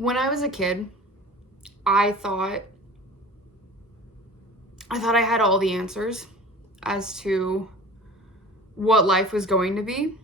When I was a kid, I thought I had all the answers as to what life was going to be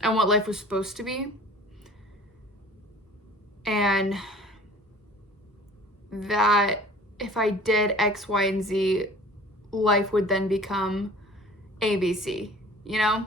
and what life was supposed to be. And that if I did X, Y, and Z, life would then become ABC, you know?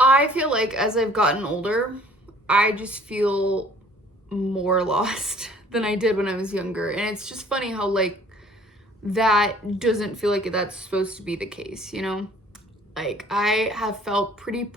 I feel like as I've gotten older, I just feel more lost than I did when I was younger. And it's just funny how, like, that doesn't feel like that's supposed to be the case, you know? Like, I have felt pretty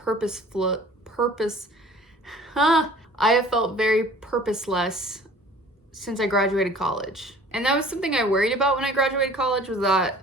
I have felt very purposeless since I graduated college. And that was something I worried about when I graduated college, was that,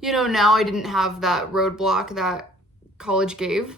you know, now I didn't have that roadblock that college gave.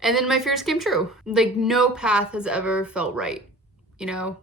And then my fears came true. Like, no path has ever felt right, you know?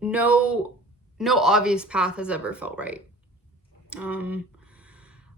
No obvious path has ever felt right.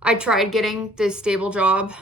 I tried getting this stable job,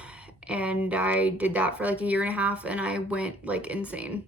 and I did that for like a year and a half, and I went like insane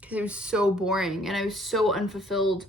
because it was so boring and I was so unfulfilled.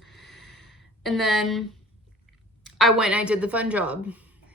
And then I went and I did the fun job,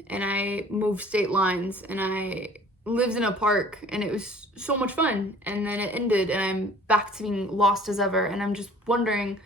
and I moved state lines, and I lived in a park, and it was so much fun. And then it ended, and I'm back to being lost as ever, and I'm just wondering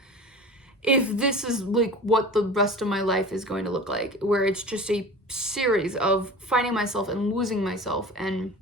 if this is like what the rest of my life is going to look like, where it's just a series of finding myself and losing myself. And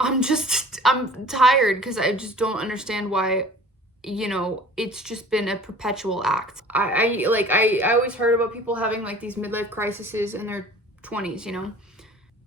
I'm tired because I just don't understand why, you know, it's just been a perpetual act. I always heard about people having like these midlife crises in their 20s, you know,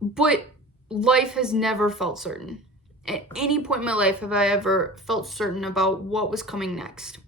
but life has never felt certain. At any point in my life have I ever felt certain about what was coming next.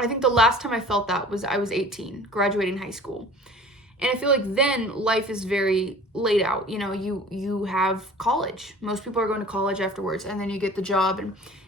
I think the last time I felt that was I was 18, graduating high school. And I feel like then life is very laid out. You know, you have college. Most people are going to college afterwards, and then you get the job,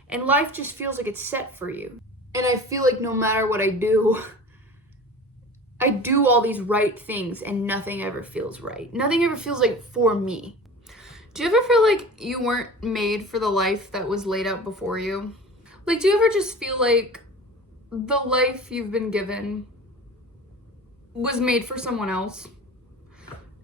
and life just feels like it's set for you. And I feel like no matter what I do all these right things, and nothing ever feels right. Nothing ever feels like for me. Do you ever feel like you weren't made for the life that was laid out before you? Like, do you ever just feel like the life you've been given was made for someone else,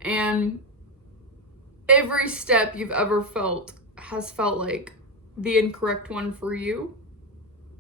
and every step you've ever felt has felt like the incorrect one for you,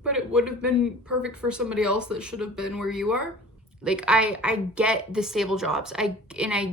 but it would have been perfect for somebody else that should have been where you are? Like, I get the stable jobs, I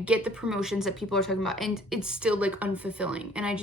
get the promotions that people are talking about, and it's still like unfulfilling. And I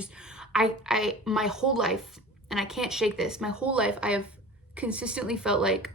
my whole life, and I can't shake this, my whole life I have consistently felt like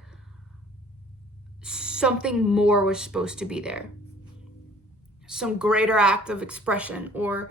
something more was supposed to be there. Some greater act of expression or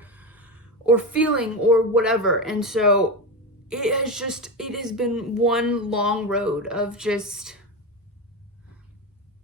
feeling or whatever. And so it has been one long road of just,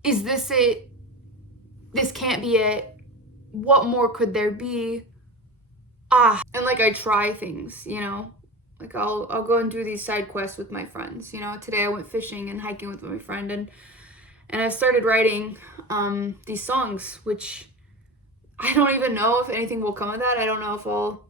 is this it? This can't be it. What more could there be? And like, I try things, you know, like I'll go and do these side quests with my friends. You know, today I went fishing and hiking with my friend, and I've started writing these songs, which I don't even know if anything will come of that. I don't know if I'll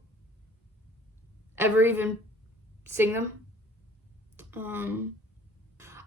ever even sing them.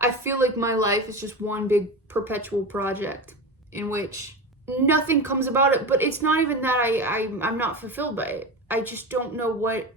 I feel like my life is just one big perpetual project in which nothing comes about it, but it's not even that I'm not fulfilled by it. I just don't know what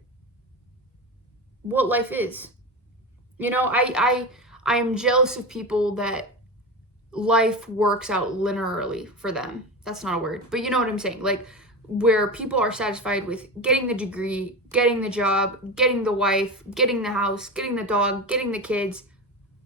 life is. You know, I am jealous of people that life works out linearly for them. That's not a word, but you know what I'm saying. Like, where people are satisfied with getting the degree, getting the job, getting the wife, getting the house, getting the dog, getting the kids,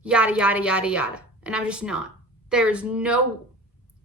yada, yada, yada, yada. And I'm just not. There is no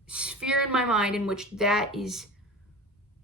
sphere in my mind in which that is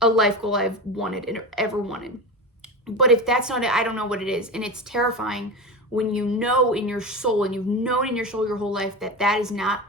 a life goal I've wanted and ever wanted. But if that's not it, I don't know what it is. And it's terrifying when you know in your soul, and you've known in your soul your whole life, that that is not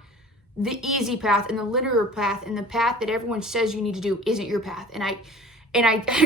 the easy path and the linear path, and the path that everyone says you need to do isn't your path. And I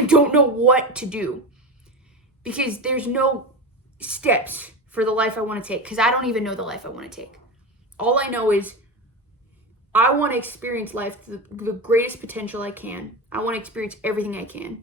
don't know what to do, because there's no steps for the life I want to take, because I don't even know the life I want to take. All I know is I want to experience life to the greatest potential I can. I want to experience everything I can.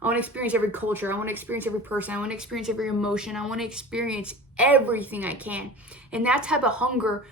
I want to experience every culture. I want to experience every person. I want to experience every emotion. I want to experience everything I can. And that type of hunger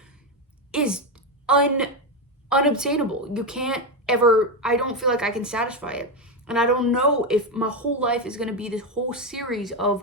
is unobtainable. You can't I don't feel like I can satisfy it. And I don't know if my whole life is going to be this whole series of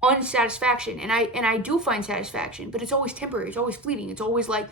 unsatisfaction. And I do find satisfaction, but it's always temporary. It's always fleeting. It's always like,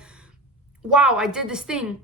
wow, I did this thing.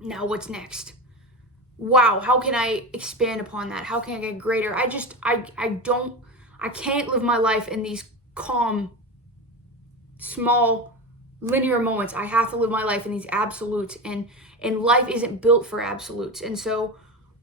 Now what's next? Wow, how can I expand upon that? How can I get greater? I can't live my life in these calm, small, linear moments. I have to live my life in these absolutes, and life isn't built for absolutes. And so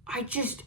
I'm just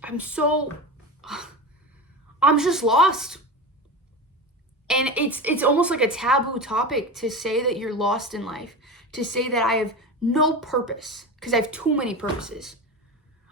lost. And it's almost like a taboo topic to say that you're lost in life, to say that I have no purpose, because I have too many purposes.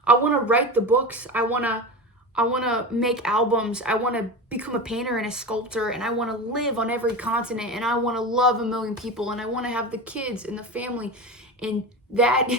I want to write the books. I want to make albums. I want to become a painter and a sculptor, and I want to live on every continent, and I want to love a million people, and I want to have the kids and the family, and that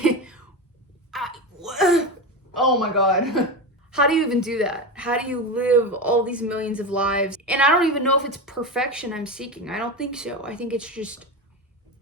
oh my God. How do you even do that? How do you live all these millions of lives? And I don't even know if it's perfection I'm seeking. I don't think so. I think it's just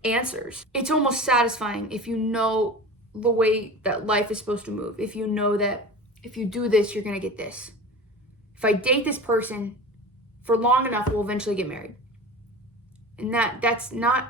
answers. It's almost satisfying if you know the way that life is supposed to move. If you know that if you do this, you're going to get this. If I date this person for long enough, we'll eventually get married. And that's not,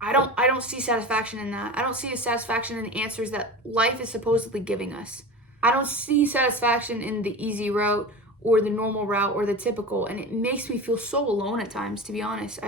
I don't see satisfaction in that. I don't see a satisfaction in the answers that life is supposedly giving us. I don't see satisfaction in the easy route or the normal route or the typical, and it makes me feel so alone at times, to be honest.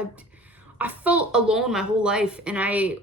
I felt alone my whole life, and I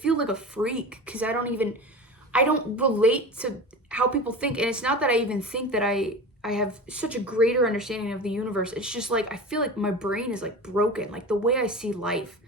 feel like a freak because I don't relate to how people think. And it's not that I even think that I have such a greater understanding of the universe. It's just like I feel like my brain is like broken, like the way I see life.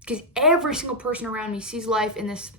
Because every single person around me sees life in this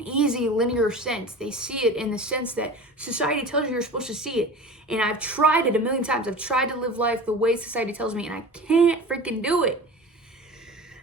easy linear sense. They see it in the sense that society tells you you're supposed to see it. And I've tried it a million times. I've tried to live life the way society tells me, and I can't freaking do it.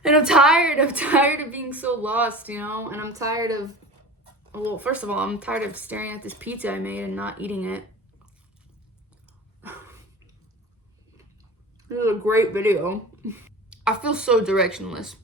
And I'm tired of being so lost, you know? And I'm tired of, well, first of all, I'm tired of staring at this pizza I made and not eating it. This is a great video. I feel so directionless.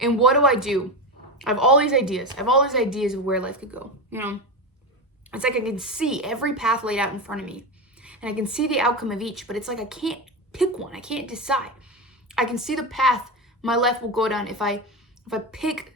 And what do? I have all these ideas. I have all these ideas of where life could go, you know? It's like I can see every path laid out in front of me. And I can see the outcome of each, but it's like I can't pick one. I can't decide. I can see the path my life will go down if I pick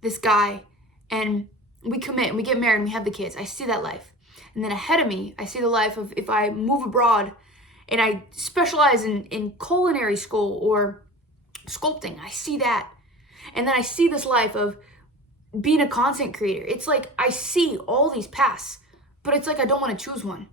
this guy and we commit and we get married and we have the kids. I see that life. And then ahead of me, I see the life of if I move abroad and I specialize in culinary school or sculpting. I see that. And then I see this life of being a content creator. It's like I see all these paths, but it's like I don't want to choose one.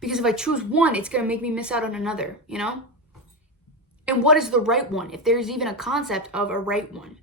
Because if I choose one, it's going to make me miss out on another, you know? And what is the right one, if there's even a concept of a right one?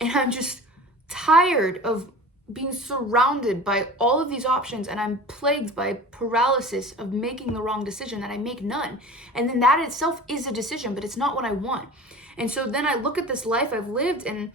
And I'm just tired of being surrounded by all of these options, and I'm plagued by paralysis of making the wrong decision, that I make none. And then that itself is a decision, but it's not what I want. And so then I look at this life I've lived, and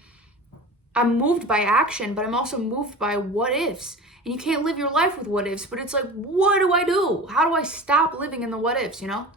I'm moved by action, but I'm also moved by what ifs. And you can't live your life with what ifs, but it's like, what do I do? How do I stop living in the what ifs, you know?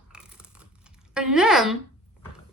And then,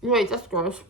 wait, that's gross.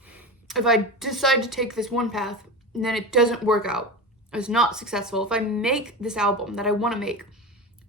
If I decide to take this one path, and then it doesn't work out, it's not successful, if I make this album that I want to make,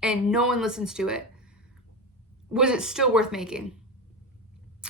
and no one listens to it, was it still worth making?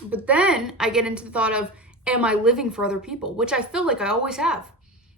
But then I get into the thought of, am I living for other people? Which I feel like I always have.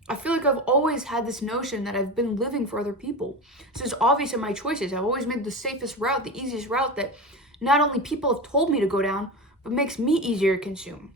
I feel like I've always had this notion that I've been living for other people. So it's obvious in my choices. I've always made the safest route, the easiest route that not only people have told me to go down, but makes me easier to consume.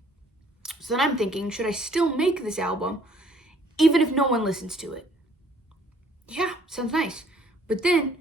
So then I'm thinking, should I still make this album, even if no one listens to it? Yeah, sounds nice. But then,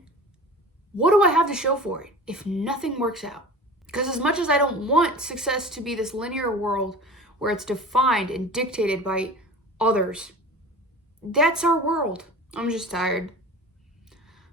what do I have to show for it if nothing works out? Because as much as I don't want success to be this linear world where it's defined and dictated by others, that's our world. I'm just tired.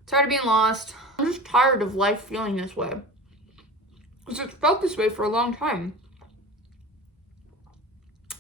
Tired of being lost. I'm just tired of life feeling this way. Because it's felt this way for a long time.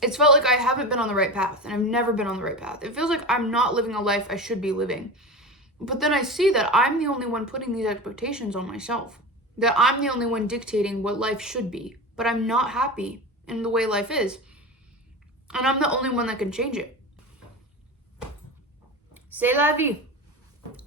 It's felt like I haven't been on the right path, and I've never been on the right path. It feels like I'm not living a life I should be living. But then I see that I'm the only one putting these expectations on myself. That I'm the only one dictating what life should be. But I'm not happy in the way life is. And I'm the only one that can change it. C'est la vie.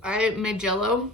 I made Jell-O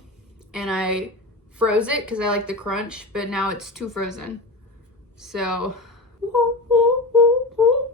and I froze it because I like the crunch, but now it's too frozen. So,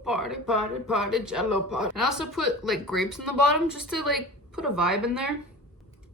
party, party, party, Jell-O party. And I also put like grapes in the bottom just to like put a vibe in there.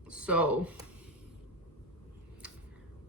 So,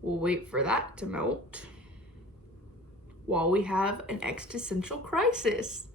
we'll wait for that to melt while we have an existential crisis.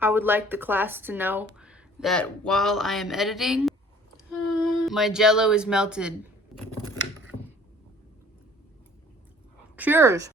I would like the class to know that while I am editing, my Jell-O is melted. Cheers.